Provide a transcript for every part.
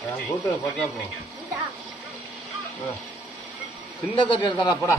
கூட்டு பட்டா போ சின்ன தட்டு எடுத்தாடா போடா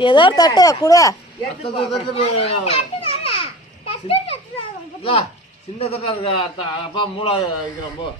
ஏதோ ஒரு தட்டு கூட சின்ன தட்டா இருக்கா அப்பா மூளை வைக்கிறோம் போ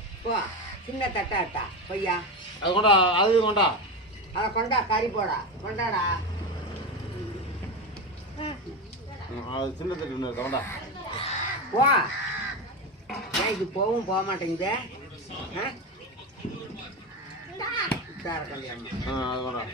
சின்ன தட்டாட்டா பையா அது கொண்டா அது கொண்டா அதை கொண்டா கறி போடா கொண்டாடா அது சின்ன தட்டு ஒன்று கொண்டா போ ஏன் இது போகவும் போக மாட்டேங்குது அது கொண்டா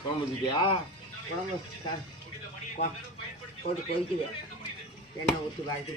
குழம்பு வச்சுட்டியா குழம்பு போட்டு கொதிக்குது எண்ணெய் ஊற்றி வாங்கி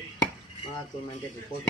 மிளகாத்தூள் மஞ்சள் போட்டு